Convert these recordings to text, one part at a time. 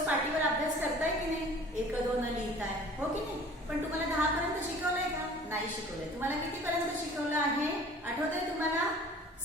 रोज पाटीवर अभ्यास करताय की नाही? 1 2 लिहिताय, हो की नाही? पण तुम्हाला 10 पर्यंत शिकवलंय का? नाही शिकवलंय. तुम्हाला किती पर्यंत शिकवलं आहे? आठवतंय तुम्हाला?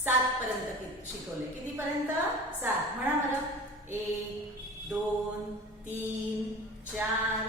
7 पर्यंत शिकवले. किती पर्यंत? 7. म्हणा बरं. 1 2 3 4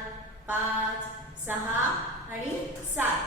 5 6 आणि 7.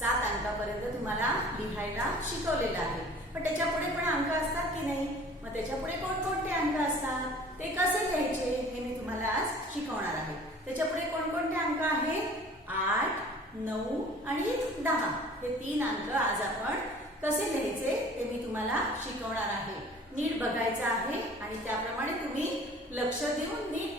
7 अंकापर्यंत तुम्हाला लिहायला शिकवलेलं आहे. पण त्याच्यापुढे पण अंक असतात की नाही? मग त्याच्यापुढे कोणकोणते अंक असतात, ते कसे लिहायचे हे मी तुम्हाला आज शिकवणार आहे. त्याच्यापुढे कोणकोणते अंक आहेत? 8 9 आणि 10. हे 3 अंक आज आपण कसे लिहायचे ते मी तुम्हाला शिकवणार आहे. नीट बघायचं आहे आणि त्याप्रमाणे तुम्ही लक्ष देऊन नीट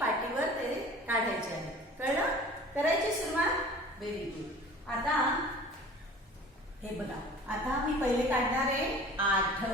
पाटीवर ते काढायचे आहे. कळलं? करायची सुरुवात. Very good. आता हे बघा, आता मी पहिले काढणार आहे 8.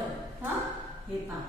हे पहा,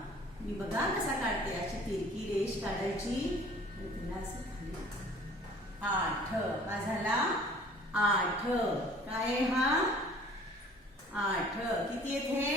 मी बघा कसा काढते. अशी तिरकी रेष काढायची. 8 हा झाला 8. काय हा? 8. किती येथे?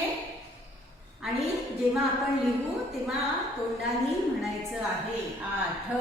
आणि जेव्हा आपण लिहू तेव्हा तोंडाने म्हणायचं आहे 8.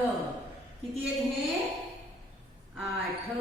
किती येथे? 8.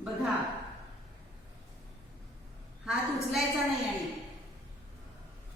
बघा, हात उचलायचा नाही. आणि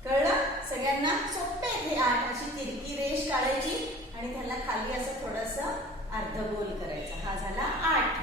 कळलं सगळ्यांना? सोपं आहे हे. 8 अशी तिरकी रेष काढायची आणि त्याला खाली असं थोडस अर्धगोल करायचा. हा झाला 8.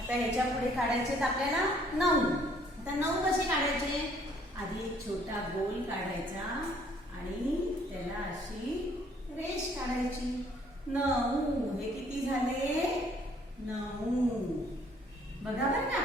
आता ह्याच्या पुढे काढायचे आपल्याला 9. आता 9 कसे काढायचे? आधी एक छोटा गोल काढायचा आणि त्याला अशी रेष काढायची. 9. हे किती झाले? 9. बघा बरं का?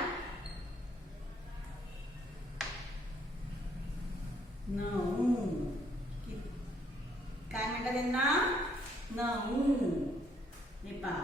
9. काय म्हणतात त्यांना? 9. हे पहा,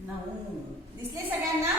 9 दिसले सगळ्यांना?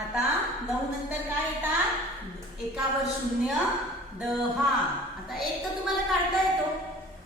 आता 9 नंतर काय येतात? एकावर 0 10. आता 1 तर तुम्हाला काढता येतो.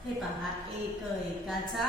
हे पहा, 1 एकाचा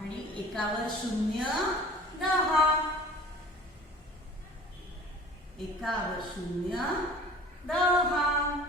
आणि एकावर 0 10. एकावर 0 10.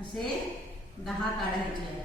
असे 10 काढायचे आहे.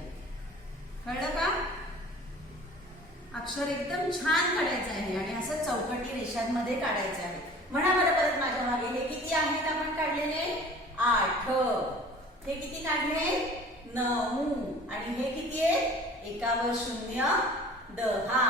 कळलं का? अक्षर एकदम छान काढायचं आहे आणि असं चौकटी रेषांमध्ये काढायचं आहे. म्हणा मला परत माझ्या मागे. हे किती आहेत आपण काढलेले? 8. हे किती काढले? 9. आणि हे किती आहे? एकावर 0 10.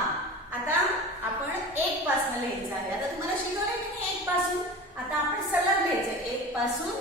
आता आपण 1 पासून लिहायचं आहे. आता तुम्हाला शिकवलंय की नाही 1 पासून? आता आपण सलग लिहायचं 1 पासून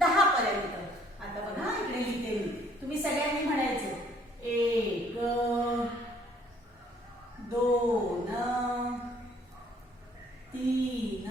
10 पर्यंत. आता बघा इकडे लिहिते मी. तुम्ही सगळ्यांनी म्हणायचं 1 2 3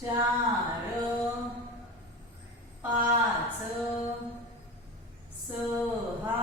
4 5 6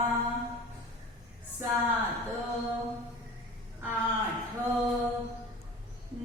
7 8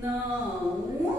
9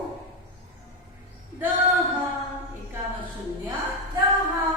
10. एकावर 0 10.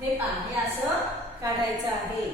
हे पाहे असं काढायचं आहे.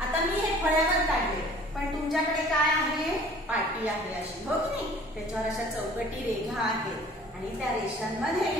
आता मी हे फळ्यावर काढले, पण तुमच्याकडे काय आहे? पाटी आहे अशी, हो की नाही? त्याच्यावर अशा चौकटी रेखा आहेत आणि त्या रेषांमध्ये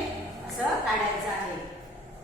असं काढायचं आहे.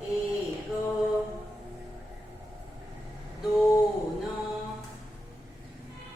1 2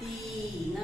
3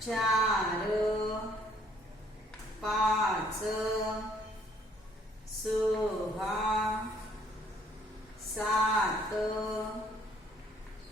4 5 6 7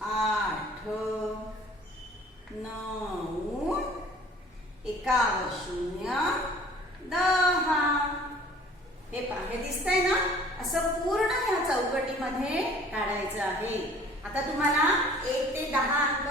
8 9 एकावर 0 10. हे पहा, हे दिसतंय ना? असं पूर्ण ह्या चौकटीमध्ये काढायचं आहे. आता तुम्हाला 1 ते 10 अंक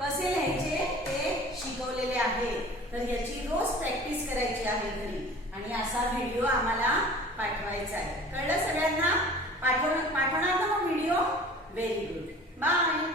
कसे लिहायचे ते शिकवलेले आहे. तर याची रोज प्रॅक्टिस करायची आहे घरी आणि असा व्हिडिओ आम्हाला पाठवायचा आहे. कळलं सगळ्यांना? पाठवणार ना व्हिडिओ? Very good. बाय.